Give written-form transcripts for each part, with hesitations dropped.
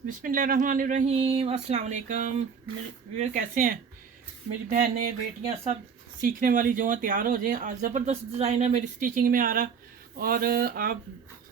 बिस्मिल्लाहिर्रहमानिर्रहीम। अस्सलाम वालेकुम। मेरे कैसे हैं मेरी बहनें बेटियां सब सीखने वाली जो हैं तैयार हो जाएं। आज ज़बरदस्त डिज़ाइन है मेरी स्टिचिंग में आ रहा और आप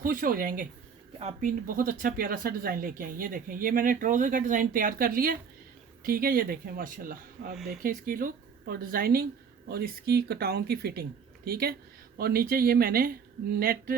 खुश हो जाएंगे कि आप भी बहुत अच्छा प्यारा सा डिज़ाइन लेके आई। ये देखें, ये मैंने ट्राउज़र का डिज़ाइन तैयार कर लिया। ठीक है, ये देखें माशाल्लाह, आप देखें इसकी लुक और डिज़ाइनिंग और इसकी कटाओं की फिटिंग। ठीक है, और नीचे ये मैंने नेट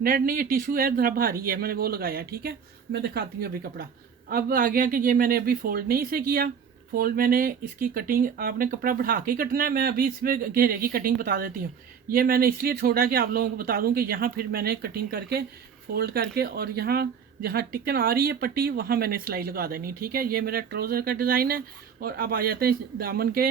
नेट नहीं, ये टिशू है, थोड़ा भारी है, मैंने वो लगाया। ठीक है, मैं दिखाती हूँ अभी कपड़ा। अब आ गया कि ये मैंने अभी फोल्ड नहीं से किया। फोल्ड मैंने इसकी कटिंग, आपने कपड़ा बढ़ा के कटना है। मैं अभी इसमें घेरे की कटिंग बता देती हूँ। ये मैंने इसलिए छोड़ा कि आप लोगों को बता दूँ कि यहाँ फिर मैंने कटिंग करके फोल्ड करके और यहाँ जहाँ टिकन आ रही है पट्टी वहाँ मैंने सिलाई लगा देनी। ठीक है, ये मेरा ट्राउज़र का डिज़ाइन है। और अब आ जाते हैं दामन के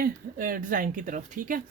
डिज़ाइन की तरफ। ठीक है,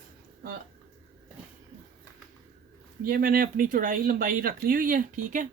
ये मैंने अपनी चौड़ाई लंबाई रख ली हुई है। ठीक है,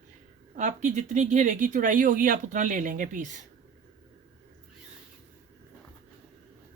आपकी जितनी घेरे की चौड़ाई होगी आप उतना ले लेंगे पीस,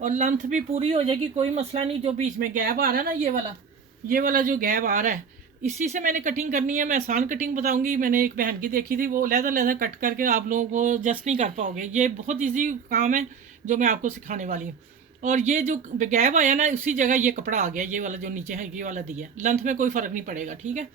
और लेंथ भी पूरी हो जाएगी, कोई मसला नहीं। जो बीच में गैप आ रहा है ना, ये वाला जो गैप आ रहा है, इसी से मैंने कटिंग करनी है। मैं आसान कटिंग बताऊंगी। मैंने एक बहन की देखी थी, वो लहदा लहदा कट करके आप लोगों को जस्ट नहीं कर पाओगे। ये बहुत इजी काम है जो मैं आपको सिखाने वाली हूँ। और ये जो गैप आया ना, उसी जगह ये कपड़ा आ गया। ये वाला जो नीचे है, ये वाला दिया, लेंथ में कोई फ़र्क नहीं पड़ेगा। ठीक है,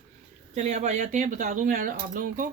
चलिए अब आ जाते हैं। बता दूँ मैं आप लोगों को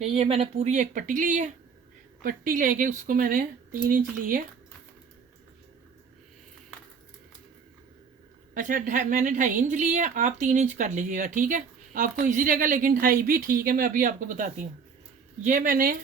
कि ये मैंने पूरी एक पट्टी ली है। पट्टी लेके उसको मैंने 3 इंच ली है। अच्छा, मैंने 2.5 इंच ली है, आप 3 इंच कर लीजिएगा। ठीक है, आपको इजी रहेगा, लेकिन 2.5 भी ठीक है। मैं अभी आपको बताती हूँ। ये मैंने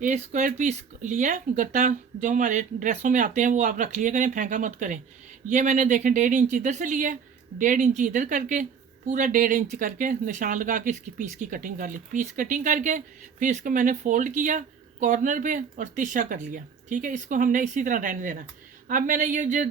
एक स्क्वायर पीस लिया, गत्ता जो हमारे ड्रेसों में आते हैं वो आप रख लिया करें, फेंका मत करें। ये मैंने देखें 1.5 इंच इधर से लिया, 1.5 इंच इधर करके पूरा 1.5 इंच करके निशान लगा के इसकी पीस की कटिंग कर ली। पीस कटिंग करके फिर इसको मैंने फोल्ड किया कॉर्नर पे और तिरछा कर लिया। ठीक है, इसको हमने इसी तरह रहने देना। अब मैंने ये जो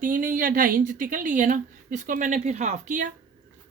3 या 2.5 इंच टिकन ली है ना, इसको मैंने फिर हाफ़ किया।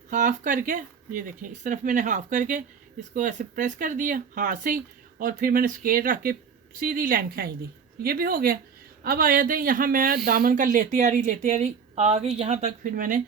हाफ़ करके ये देखिए, इस तरफ मैंने हाफ़ करके इसको ऐसे प्रेस कर दिया हाथ से ही, और फिर मैंने स्केल रख के सीधी लाइन खींच दी। ये भी हो गया। अब आया थे यहाँ मैं दामन का लेते आ रही आ गई यहाँ तक। फिर मैंने,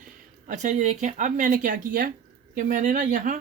अच्छा ये देखें, अब मैंने क्या किया कि मैंने ना यहाँ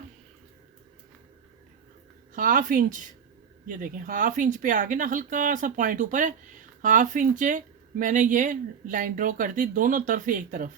1/2 इंच, ये देखें 1/2 इंच पे आके ना हल्का सा पॉइंट ऊपर है, 1/2 इंच मैंने ये लाइन ड्रॉ कर दी दोनों तरफ। एक तरफ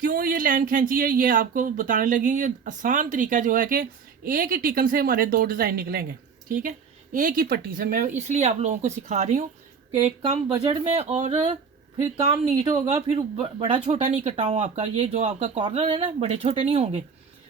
क्यों ये लाइन खींची है ये आपको बताने लगी। ये आसान तरीका जो है कि एक ही टिकन से हमारे 2 डिज़ाइन निकलेंगे। ठीक है, एक ही पट्टी से। मैं इसलिए आप लोगों को सिखा रही हूँ कि कम बजट में और फिर काम नीट होगा। फिर बड़ा छोटा नहीं कटाऊँ आपका। ये जो आपका कॉर्नर है ना, बड़े छोटे नहीं होंगे।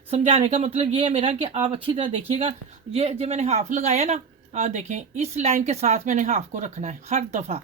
समझाने का मतलब ये है मेरा कि आप अच्छी तरह देखिएगा। ये जो मैंने हाफ लगाया ना, आप देखें इस लाइन के साथ मैंने हाफ को रखना है हर दफ़ा।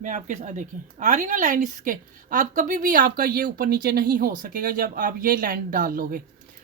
मैं आपके साथ देखें आ रही ना लाइन इसके, आप कभी भी आपका ये ऊपर नीचे नहीं हो सकेगा जब आप ये लाइन डाल लोगे।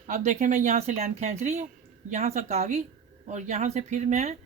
अब देखें मैं यहाँ से लाइन खींच रही हूँ, यहाँ तक आ गई, और यहाँ से फिर मैं,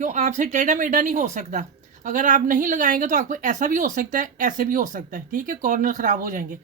क्यों आपसे टेढ़ा मेढ़ा नहीं हो सकता। अगर आप नहीं लगाएंगे तो आपको ऐसा भी हो सकता है, ऐसे भी हो सकता है। ठीक है, कॉर्नर ख़राब हो जाएंगे।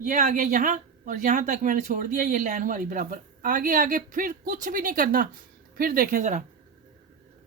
ये आ गया यहाँ, और यहाँ तक मैंने छोड़ दिया। ये लाइन हमारी बराबर आगे आगे, फिर कुछ भी नहीं करना। फिर देखें ज़रा,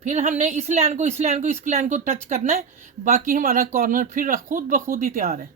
फिर हमने इस लाइन को इस लाइन को टच करना है। बाकी हमारा कॉर्नर फिर खुद ब खुद ही तैयार है।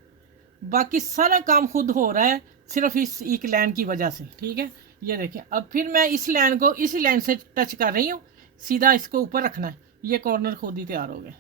बाकी सारा काम खुद हो रहा है सिर्फ इस एक लाइन की वजह से। ठीक है, ये देखें, अब फिर मैं इस लाइन को इसी लाइन से टच कर रही हूँ, सीधा इसको ऊपर रखना है। ये कॉर्नर खुद ही तैयार हो गए।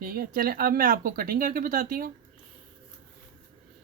ठीक है, चलें अब मैं आपको कटिंग करके बताती हूँ।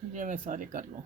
ये मैं सारे कर लूँ।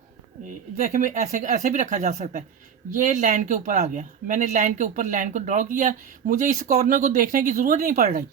देखें, मैं ऐसे ऐसे भी रखा जा सकता है। ये लाइन के ऊपर आ गया, मैंने लाइन के ऊपर लाइन को ड्रॉ किया। मुझे इस कॉर्नर को देखने की ज़रूरत नहीं पड़ रही।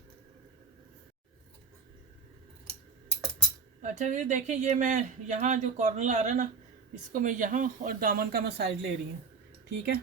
अच्छा ये देखें, ये मैं यहाँ जो कॉर्नर आ रहा है ना, इसको मैं यहाँ और दामन का मैं साइड ले रही हूँ। ठीक है,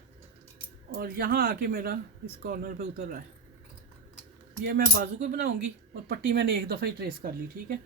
और यहाँ आके मेरा इस कॉर्नर पे उतर रहा है। ये मैं बाजू को बनाऊंगी और पट्टी मैंने एक दफ़ा ही ट्रेस कर ली। ठीक है,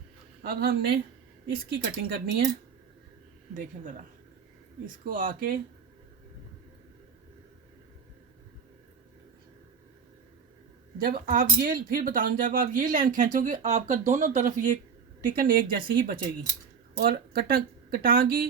अब हमने इसकी कटिंग करनी है। देखें ज़रा, इसको आके जब आप ये, फिर बताऊँ, जब आप ये लाइन खींचोगे आपका दोनों तरफ ये टिकन एक जैसी ही बचेगी, और कटांगी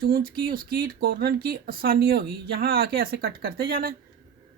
चूंच की उसकी कॉर्नर की आसानी होगी। यहाँ आके ऐसे कट करते जाना है।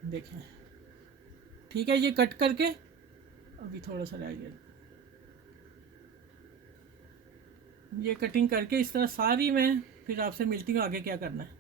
देखें, ठीक है, ये कट करके अभी थोड़ा सा रह गया। ये कटिंग करके इस तरह सारी मैं फिर आपसे मिलती हूँ आगे क्या करना है।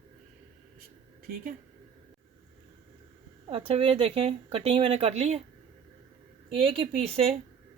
ठीक है, अच्छा ये देखें, कटिंग मैंने कर ली है। एक ही पीस से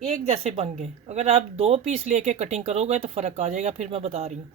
एक जैसे बन गए। अगर आप 2 पीस लेके कटिंग करोगे तो फ़र्क आ जाएगा, फिर मैं बता रही हूँ।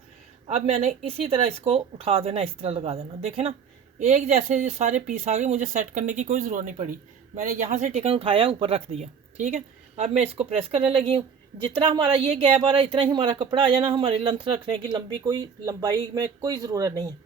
अब मैंने इसी तरह इसको उठा देना, इस तरह लगा देना। देखें ना, एक जैसे ये सारे पीस आ गए, मुझे सेट करने की कोई ज़रूरत नहीं पड़ी। मैंने यहाँ से टिकन उठाया, ऊपर रख दिया, ठीक है। अब मैं इसको प्रेस करने लगी हूँ। जितना हमारा ये गैप आ रहा है इतना ही हमारा कपड़ा आ जाना। हमारी लेंथ रखने की कोई लंबाई में कोई ज़रूरत नहीं है,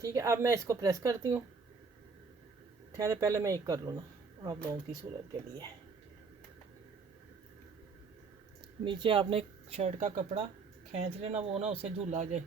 ठीक है। अब मैं इसको प्रेस करती हूँ। ठहरे, पहले मैं एक कर लूँ ना आप लोगों की सूरत के लिए। नीचे आपने शर्ट का कपड़ा खींच लेना, वो ना उसे झूला जाए।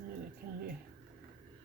ये देखें, ये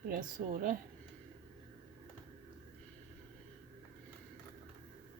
प्रेस हो रहा है।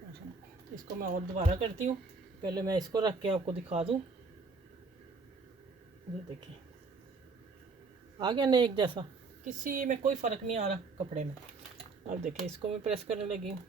अच्छा, इसको मैं और दोबारा करती हूँ। पहले मैं इसको रख के आपको दिखा दूँ। ये देखिए, आ गया ना एक जैसा, किसी में कोई फ़र्क नहीं आ रहा कपड़े में। अब देखिए, इसको मैं प्रेस करने लगी हूँ।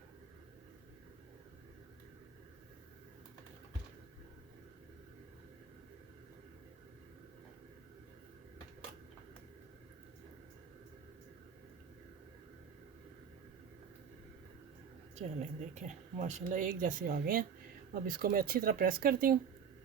चलें, देखें माशाल्लाह एक जैसे आ गए हैं। अब इसको मैं अच्छी तरह प्रेस करती हूँ,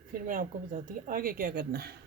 फिर मैं आपको बताती हूँ आगे क्या करना है।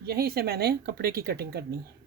यहीं से मैंने कपड़े की कटिंग करनी है।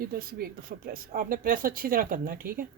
इधर से भी एक दफ़ा प्रेस, आपने प्रेस अच्छी तरह करना है, ठीक है।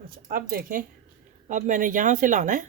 अच्छा, अब देखें, अब मैंने यहाँ से लाना है,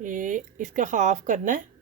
ये इसका हाफ करना है।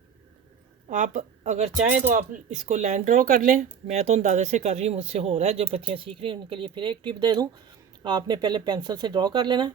आप अगर चाहें तो आप इसको लाइन ड्रॉ कर लें। मैं तो अंदाजे से कर रही हूँ, मुझसे हो रहा है। जो बच्चियाँ सीख रही हैं उनके लिए फिर एक टिप दे दूँ, आपने पहले पेंसिल से ड्रॉ कर लेना,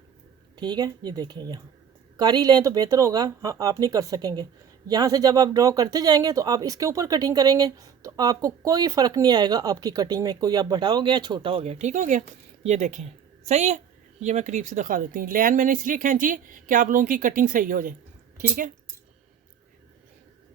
ठीक है। ये देखें, यहाँ कर ही लें तो बेहतर होगा। हाँ, आप नहीं कर सकेंगे, यहाँ से जब आप ड्रॉ करते जाएंगे तो आप इसके ऊपर कटिंग करेंगे तो आपको कोई फ़र्क नहीं आएगा आपकी कटिंग में। कोई आप बड़ा हो गया, छोटा हो गया, ठीक हो गया। ये देखें, सही है। ये मैं करीब से दिखा देती हूँ। लाइन मैंने इसलिए खींची कि आप लोगों की कटिंग सही हो जाए, ठीक है।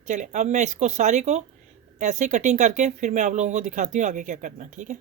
चले, अब मैं इसको सारे को ऐसे कटिंग करके फिर मैं आप लोगों को दिखाती हूँ आगे क्या करना, ठीक है।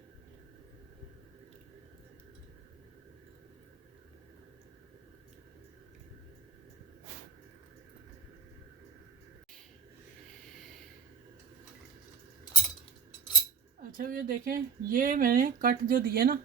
अच्छा, ये देखें, ये मैंने कट जो दिए ना,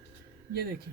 ये देखें,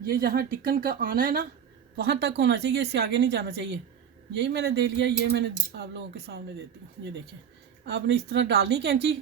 ये जहाँ टिकन का आना है ना वहाँ तक होना चाहिए, इससे आगे नहीं जाना चाहिए। यही मैंने दे लिया, ये मैंने आप लोगों के सामने देती हूँ। ये देखें, आपने इस तरह डालनी कैंची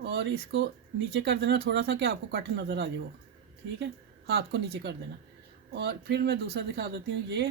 और इसको नीचे कर देना थोड़ा सा कि आपको कट नज़र आ जाए वो, ठीक है। हाथ को नीचे कर देना और फिर मैं दूसरा दिखा देती हूँ। ये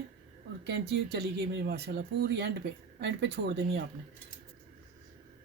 और कैंची चली गई मेरी माशाल्लाह पूरी एंड पे छोड़ देनी है आपने।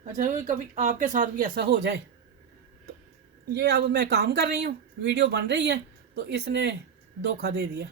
अच्छा, कभी आपके साथ भी ऐसा हो जाए, ये अब मैं काम कर रही हूँ, वीडियो बन रही है, तो इसने धोखा दे दिया।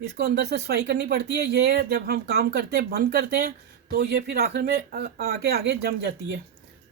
इसको अंदर से सफाई करनी पड़ती है। ये जब हम काम करते हैं, बंद करते हैं, तो ये फिर आखिर में आके आगे जम जाती है,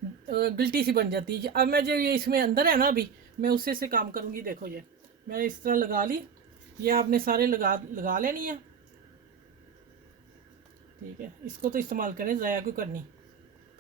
गिल्टी सी बन जाती है। अब मैं जो ये इसमें अंदर है ना, अभी मैं उससे से काम करूँगी। देखो, ये मैंने इस तरह लगा ली। ये आपने सारे लगा लेनी है, ठीक है। इसको तो इस्तेमाल करें, ज़ाया क्यों करनी।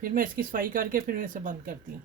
फिर मैं इसकी सफाई करके फिर मैं इसे बंद करती हूँ।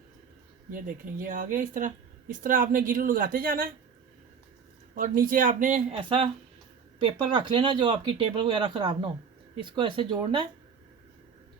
ये देखें, ये आ गया। इस तरह आपने गिलू लगाते जाना है और नीचे आपने ऐसा पेपर रख लेना जो आपकी टेबल वगैरह ख़राब ना हो। इसको ऐसे जोड़ना है,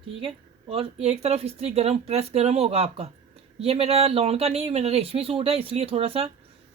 ठीक है। और एक तरफ इस्त्री प्रेस गर्म होगा आपका। ये मेरा लॉन का नहीं, मेरा रेशमी सूट है, इसलिए थोड़ा सा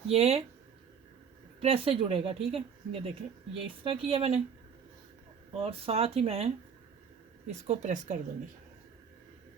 ये प्रेस से जुड़ेगा, ठीक है। ये देखें, ये इस तरह किया मैंने और साथ ही मैं इसको प्रेस कर दूँगी।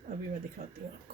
अभी मैं दिखाती हूँ आपको।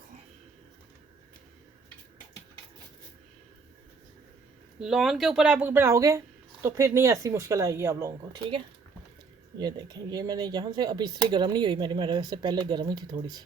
लॉन के ऊपर आप बनाओगे तो फिर नहीं ऐसी मुश्किल आएगी आप लोगों को, ठीक है। ये देखें, ये मैंने यहाँ से, अभी इस्त्री गर्म नहीं हुई मेरे वैसे पहले गर्म ही थी थोड़ी सी।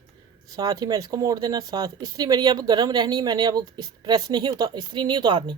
साथ ही मैं इसको मोड़ देना, साथ इस्त्री मेरी अब गर्म रहनी। मैंने अब प्रेस नहीं इस्त्री नहीं उतारनी।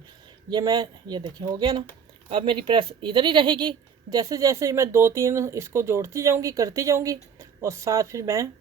ये देखें, हो गया ना। अब मेरी प्रेस इधर ही रहेगी। जैसे जैसे मैं 2-3 इसको जोड़ती जाऊँगी, करती जाऊँगी और साथ फिर मैं,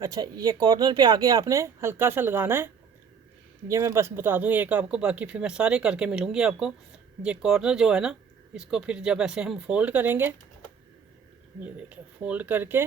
अच्छा, ये कॉर्नर पे आगे आपने हल्का सा लगाना है। ये मैं बस बता दूँ एक आपको, बाकी फिर मैं सारे करके मिलूँगी आपको। ये कॉर्नर जो है ना, इसको फिर जब ऐसे हम फोल्ड करेंगे, ये देखिए, फोल्ड करके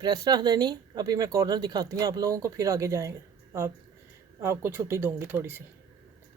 प्रेस रख देनी। अभी मैं कॉर्नर दिखाती हूँ आप लोगों को, फिर आगे जाएंगे। आपको छुट्टी दूँगी थोड़ी सी।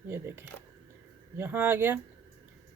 ये देखें, यहाँ आ गया।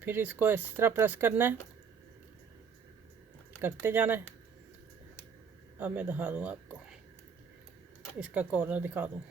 फिर इसको इस तरह प्रेस करना है करते जाना है। अब मैं दिखा दूँ आपको, इसका कॉर्नर दिखा दूँ।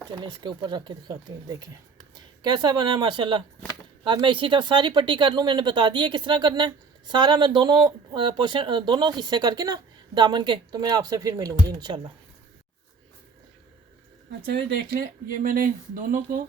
चलिए इसके ऊपर रख के दिखाती हूँ, देखें कैसा बना है माशाल्लाह। अब मैं इसी तरह सारी पट्टी कर लूँ, मैंने बता दिया किस तरह करना है सारा। मैं दोनों पोर्शन दोनों हिस्से करके ना दामन के, तो मैं आपसे फिर मिलूँगी इंशाल्लाह। अच्छा ये देख लें, ये मैंने दोनों को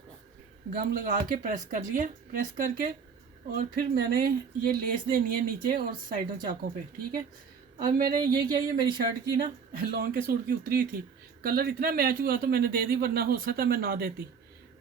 गम लगा के प्रेस कर लिया। प्रेस करके और फिर मैंने ये लेस देनी है नीचे और साइडों चाकों पे, ठीक है। अब मैंने ये किया, ये मेरी शर्ट की ना लॉन्ग के सूट की उतरी थी, कलर इतना मैच हुआ तो मैंने दे दी, वरना हो सकता मैं ना देती।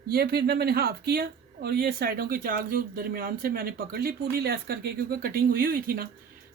ये फिर ना मैंने हाफ़ किया और ये साइडों के चाक जो दरमियान से मैंने पकड़ ली पूरी लेस करके, क्योंकि कटिंग हुई थी ना,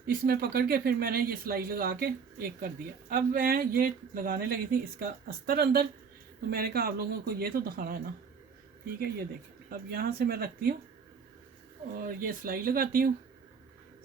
इसमें पकड़ के फिर मैंने ये सिलाई लगा के एक कर दिया। अब मैं ये लगाने लगी थी इसका अस्तर अंदर, तो मैंने कहा आप लोगों को ये तो दिखाना है ना, ठीक है। ये देखें, अब यहाँ से मैं रखती हूँ और ये सिलाई लगाती हूँ।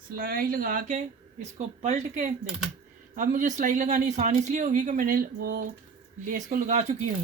सिलाई लगा के इसको पलट के देखें। अब मुझे सिलाई लगानी आसान इसलिए होगी कि मैंने वो लेस को लगा चुकी हूँ।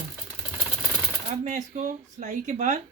अब मैं इसको सिलाई के बाद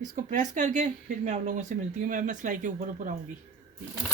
इसको प्रेस करके फिर मैं आप लोगों से मिलती हूँ। मैं सिलाई के ऊपर ऊपर आऊँगी, ठीक है।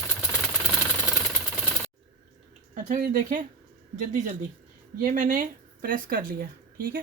अच्छा ये देखें, जल्दी जल्दी ये मैंने प्रेस कर लिया, ठीक है।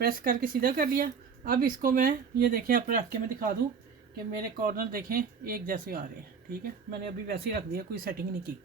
प्रेस करके सीधा कर लिया। अब इसको मैं ये देखें अब रख के मैं दिखा दूँ कि मेरे कॉर्नर देखें एक जैसे आ रहे हैं, ठीक है। मैंने अभी वैसे ही रख दिया, कोई सेटिंग नहीं की।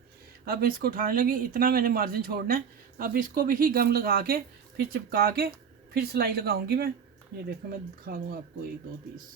अब मैं इसको उठाने लगी, इतना मैंने मार्जिन छोड़ना है। अब इसको भी ही गम लगा के फिर चिपका के फिर सिलाई लगाऊंगी मैं। ये देखो मैं दिखा दूँ आपको एक दो पीस।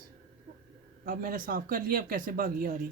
अब मैंने साफ़ कर लिया, अब कैसे भागी आ रही,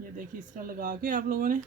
ये देखिए इस तरह लगा के आप लोगों ने।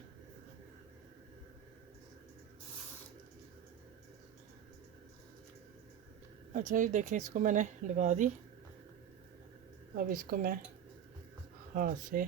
अच्छा ये देखिए इसको मैंने लगा दी। अब इसको मैं हाथ से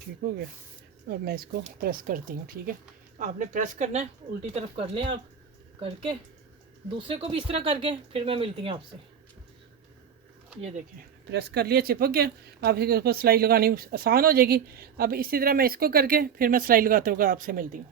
ठीक हो गया। अब मैं इसको प्रेस करती हूँ, ठीक है। आपने प्रेस करना है, उल्टी तरफ कर लें आप, करके दूसरे को भी इस तरह करके फिर मैं मिलती हूँ आपसे। ये देखें प्रेस कर लिया, चिपक गया। अब इसके ऊपर सिलाई लगानी आसान हो जाएगी। अब इसी तरह मैं इसको करके फिर मैं सिलाई लगाते हुए आपसे मिलती हूँ।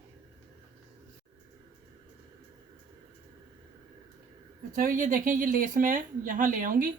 अच्छा ये देखें, ये लेस मैं यहाँ ले आऊँगी,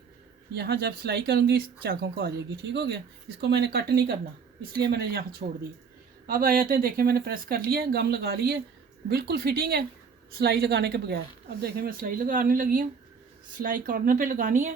यहाँ जब सिलाई करूँगी इस चाकों को आ जाएगी, ठीक हो गया। इसको मैंने कट नहीं करना, इसलिए मैंने यहाँ छोड़ दी। अब आ जाते हैं, देखें मैंने प्रेस कर लिया, गम लगा लिए, बिल्कुल फिटिंग है सिलाई लगाने के बगैर। अब देखें मैं सिलाई लगाने लगी हूँ, सिलाई कॉर्नर पे लगानी है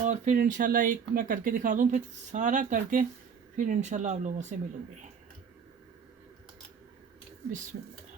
और फिर इंशाल्लाह एक मैं करके दिखा दूँ, फिर सारा करके फिर इंशाल्लाह आप लोगों से मिलूँगी। बिस्मिल्लाह।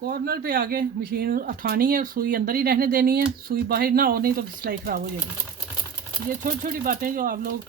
कॉर्नर पे आगे मशीन उठानी है और सुई अंदर ही रहने देनी है, सुई बाहर ना हो, नहीं तो सिलाई ख़राब हो जाएगी। ये छोटी छोटी बातें जो आप लोग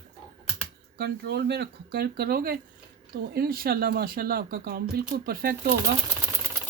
कंट्रोल में करोगे तो इंशाल्लाह माशाल्लाह आपका काम बिल्कुल परफेक्ट होगा।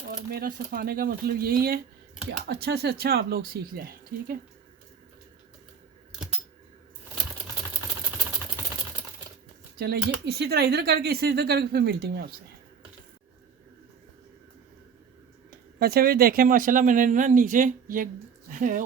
और मेरा सिखाने का मतलब यही है कि अच्छा से अच्छा आप लोग सीख जाएं, ठीक है। चले ये इसी तरह इधर करके इसी तरह करके फिर मिलती हूँ आपसे। अच्छा भाई देखें माशाल्लाह मैंने ना नीचे ये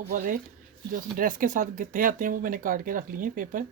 वाले जो ड्रेस के साथ गत्ते आते हैं वो मैंने काट के रख लिए पेपर,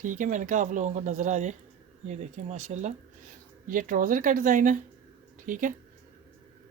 ठीक है। मैंने कहा आप लोगों को नज़र आ जाए। ये देखें माशाल्लाह ये ट्राउज़र का डिज़ाइन है, ठीक है।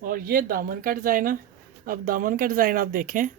और ये दामन का डिज़ाइन है। अब दामन का डिज़ाइन आप देखें,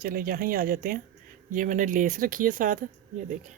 चले यहाँ ही आ जाते हैं। ये मैंने लेस रखी है साथ, ये देखें।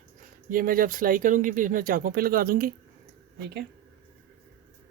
ये मैं जब सिलाई करूँगी फिर मैं चाकों पे लगा दूँगी, ठीक है।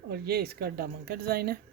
और ये इसका दामन का डिज़ाइन है।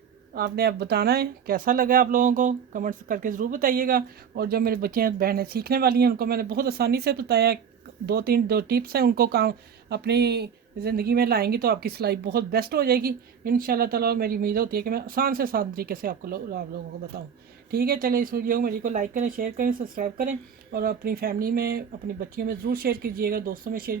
आपने अब बताना है कैसा लगा आप लोगों को, कमेंट्स करके ज़रूर बताइएगा। और जो मेरे बच्चे बहनें सीखने वाली हैं उनको मैंने बहुत आसानी से बताया, दो टिप्स हैं, उनको काम अपनी ज़िंदगी में लाएंगी तो आपकी सिलाई बहुत बेस्ट हो जाएगी इंशाल्लाह ताला। मेरी उम्मीद होती है कि मैं आसान से आसान तरीके से आप लोगों को बताऊँ, ठीक है। चलिए इस वीडियो को मेरी को लाइक करें, शेयर करें, सब्सक्राइब करें और अपनी फैमिली में अपनी बच्चियों में ज़रूर शेयर कीजिएगा, दोस्तों में शेयर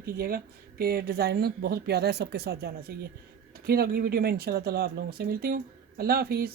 कीजिएगा कि डिज़ाइन बहुत प्यारा है, सबके साथ जाना चाहिए। तो फिर अगली वीडियो में इंशाल्लाह ताला आप लोगों से मिलती हूँ। अल्लाह हाफिज़।